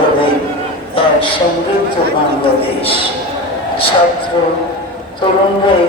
হবে এক সমৃদ্ধ বাংলাদেশ। ছাত্র তরুণরাই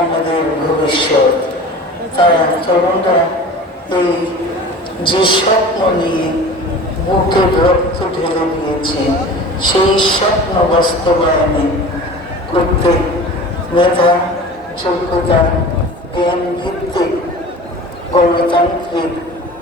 আমাদের ভবিষ্যৎ। তারা তরুণরা এই যে স্বপ্ন নিয়ে বুকে রক্ত ঢেলে দিয়েছে, সেই স্বপ্ন বাস্তবায়নে করতে মেধা, যোগ্যতা, জ্ঞান ভিত্তিক গণতান্ত্রিক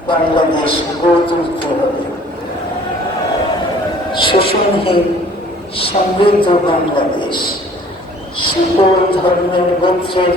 বাংলাদেশ গড়ে তুলতে হবে। শোষণহীন সমৃদ্ধ বাংলাদেশ, সকল ধর্মের গোত্রের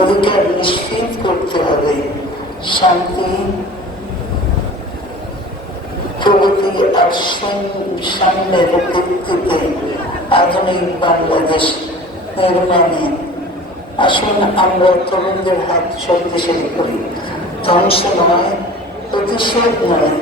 অধিকার নিশ্চিত করতে হবে। শান্তি, প্রগতি আর সাম্যের ভিত্তিতে আধুনিক বাংলাদেশ নির্মাণে আসুন আমরা তরুণদের হাত শক্তিশালী করি। ধ্বংস নয়, প্রতিশোধ নয়,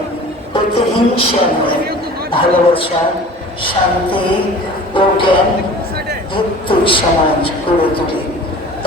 প্রতিহিংসা নয়, ভালোবাসা, শান্তি ও জ্ঞান ভিত্তিক সমাজ গড়ে তুলি।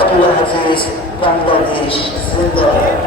আল্লাহ হাফেজ। বাংলাদেশ জিন্দাবাদ।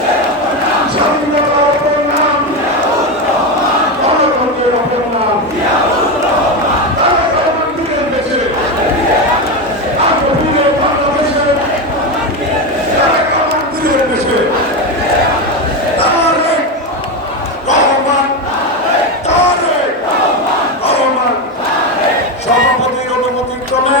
সভাপতির অনুমতিক্রমে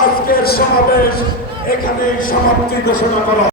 আজকের সমাবেশ এখানে সমাপ্তি ঘোষণা করা।